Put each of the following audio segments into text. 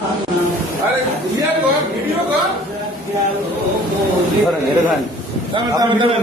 আরে ভিডিও কর ধরেন এটা ধরেন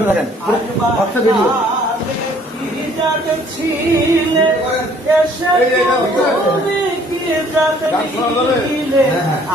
ধরেন ভক্ত ভিডিও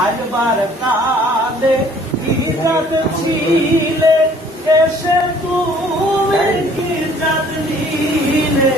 আজবার কালে কি জাত ছিলে এসে তুমি কি জাত নিলে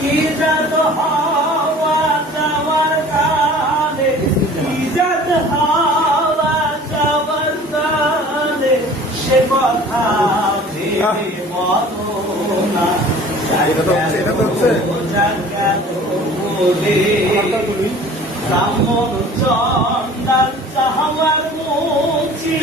কি জাত হওয়া যাওয়ার কালে কি জাত হওয়া যাওয়ার কালে সে কথা ভেবে বলো না ব্রাহ্মণ চন্দার চাহার মুচি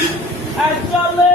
একলে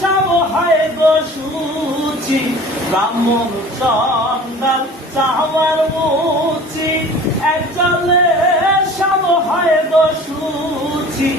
সব হয় গো সুচি ব্রাহ্মণ চন্দার চাহার মুচি একলে সব হয় গো সুচি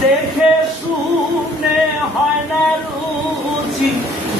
দেখে শুনে হয় না রুচি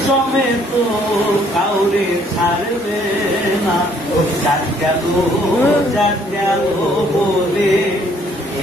জমে তো কাউরে ছাড়বে না যাক গেল বলে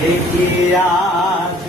একে আজ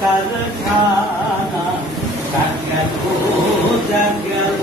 কারখানা যাক গেল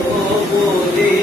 বলে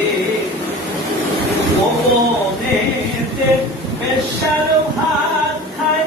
ওপনেতে বেশার ভাত খায়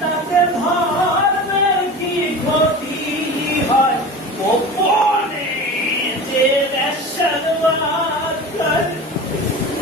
তাতে ধর্মের কি ক্ষতি হয় ওপনে যে বেশার ভাত খায়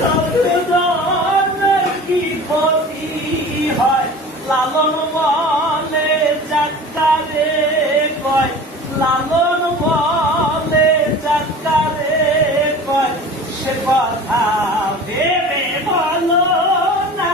তাতে ধর্মের কি ক্ষতি হয় লালন বলে যাত্রারে কয় লালন বলে যাত্রারে কয় সে কথা ভেবে বলো না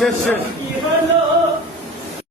শেষ